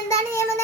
എന്താണ് നിയമം?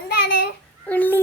എന്താണ്? ഉള്ളി.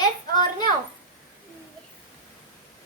Yes or no?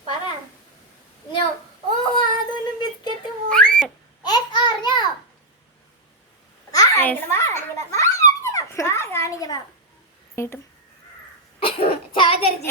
പറ. No. ഓ അതൊന്നും ബിസ്ക്കറ്റ് പോയി. Yes or no?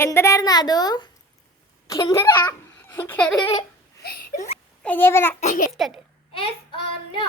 എന്തരായിരുന്നു അതോ? എന്തിനാ? Yes or no?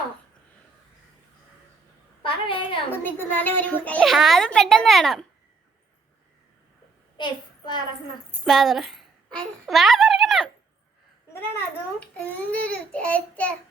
പറ വേഗം. അത് പെട്ടെന്ന് വേണം. Yes. പറ. വാ തുറ. വാ തുറക്കണം. എന്തിനാണ് അതും?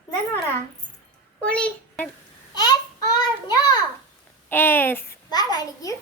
ഇതെന്ന് പറ. പുളി. Yes or no? Yes. വാ കാണിക്കൂ.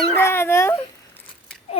എന്താ അത്?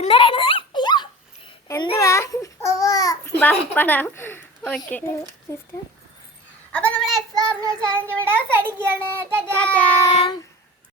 എന്തായിരുന്നു? അയ്യോ. എന്തുവാ? ഓ. പടം. ഓക്കെ. അപ്പൊ നമ്മുടെ yes or no ചാനൽ